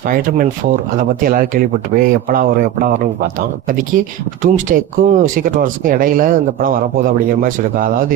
Spiderman 4 அதை பற்றி எல்லோரும் கேள்விப்பட்டு போய் எப்படா வரும்னு பார்த்தோம். இப்போதைக்கு டூம்ஸ்டேக்கும் சீக்ரெட் வார்ஸுக்கும் இடையில இந்த படம் வரப்போகுது அப்படிங்கிற மாதிரி சொல்லியிருக்கோம். அதாவது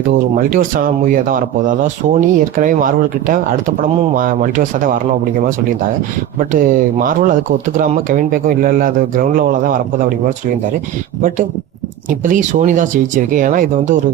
இது ஒரு மல்டிவர்ஸான மூவியாக தான் வரப்போகுது. அதாவது சோனி ஏற்கனவே மார்வல் கிட்ட அடுத்த படமும் மல்டிவர்ஸாக தான் வரணும் அப்படிங்கிற மாதிரி சொல்லியிருந்தாங்க. பட் மார்வல் அதுக்கு ஒத்துக்கிறாமல் கெவின் பேக்கும் இல்லை அது கிரவுண்ட் லெவலில் தான் வரப்போகுது அப்படிங்கிற மாதிரி சொல்லியிருந்தாரு. பட் இப்போதைக்கு சோனி தான் ஜெயிச்சிருக்கு. ஏன்னா இது வந்து ஒரு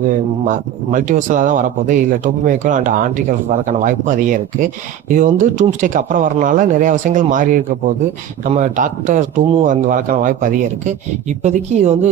மல்டிவர்ஸில் தான் வரப்போகுது. இதில் டோபி மேக்கர் அண்ட் ஆண்ட்ரி கர்ஃப் வரக்கான வாய்ப்பு அதிகம் இருக்குது. இது வந்து டூம்ஸ்டேக்கு அப்புறம் வரனால நிறையா விஷயங்கள் மாறி இருக்க போது. நம்ம டாக்டர் டூமும் அந்த வரக்கான வாய்ப்பு அதிகம் இருக்குது. இப்போதைக்கு இது வந்து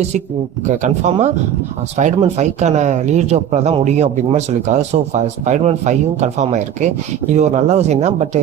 கன்ஃபார்மாக ஸ்பைடர்மேன் 5க்கான லீட் அப்புறம் தான் முடியும் அப்படிங்கிற மாதிரி சொல்லியிருக்காங்க. ஸோ ஸ்பைடர்மேன் 5ம் கன்ஃபார்ம் ஆகிருக்கு. இது ஒரு நல்ல விஷயம் தான். பட்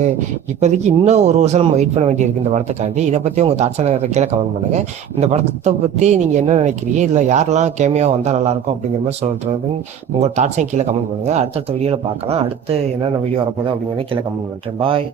இப்போதைக்கு இன்னும் ஒரு வருஷம் நம்ம வெயிட் பண்ண வேண்டியிருக்கு இந்த படத்துக்காண்டி. இதை பற்றி உங்கள் தாட்ஸை கீழே கமெண்ட் பண்ணுங்கள். இந்த படத்தை பற்றி நீங்கள் என்ன நினைக்கிறீங்க, இதில் யாரெல்லாம் கேமியா வந்தால் நல்லாயிருக்கும் அப்படிங்கிற மாதிரி சொல்கிறது உங்கள் தாட்ஸையும் கீழே கமெண்ட் பண்ணுங்கள். அடுத்தடுத்த வீடியோவில் பார்க்கலாம். அடுத்து என்னென்ன வீடியோ வரப்போகுது அப்படிங்கிறத கீழே கமெண்ட் பண்ணுறேன். பாய்.